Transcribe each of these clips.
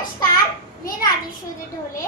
नमस्कार, मी राजेश्वरी ढोले.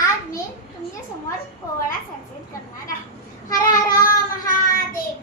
आज मी तुमच्या समोर पोवाडा सादर करणार आहे. हर हर महादेव.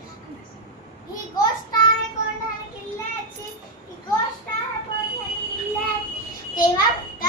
ही गोष्ट आहे कोंढाणा किल्ल्याची. ही गोष्ट आहे कोंढाणा किल्ल्याची. तेव्हा फक्त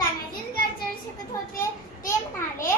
तानाजी गडचर शिकत होते. ते म्हणाले,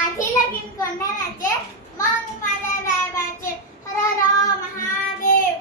आधी लगीन कोंढाण्याचे, मग माझ्या रायबाचे. हर हर महादेव.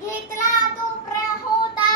घेतला तो प्रण होता,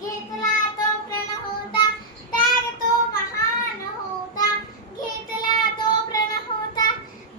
घेतला तो प्रण होता, त्याग तो महान होता. घेतला तो प्रण होता,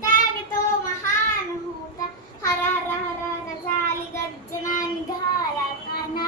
त्याग तो महान होता. हर हर हर हर झाली गर्जना निघाला ताना.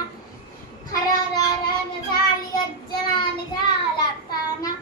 हर हर हर हर झाली गर्जना निघाला ताना.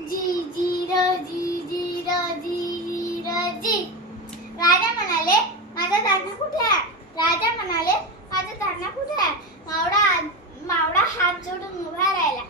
जी जी र जी जी र जी जी र जी. राजा म्हणाले, माझा दाना कुठे आहे? राजा म्हणाले, माझा दाना कुठे आहे? मावळा हात जोडून उभा राहिला.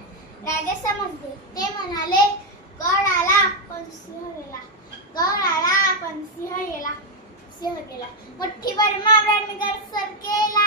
राजा समजले. ते म्हणाले, गड आला पण सिंह गेला. गड आला पण सिंह गेला. सिंह गेला. मुठ्ठीभर मावळ्यांनी गडसर केला.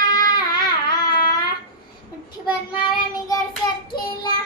मुठ्ठीभर मावळ्यांनी गडसर केला.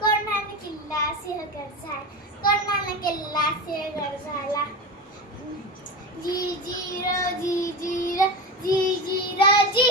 कोंढाणा किल्ला सिंहगड झाला. कोंढाणा किल्ला सिंहगड झाला. जी जी र जी जी र जी जी र जी.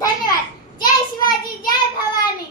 धन्यवाद. जय शिवाजी, जय भवानी.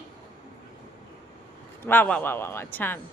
वा वा वा वा वा, छान.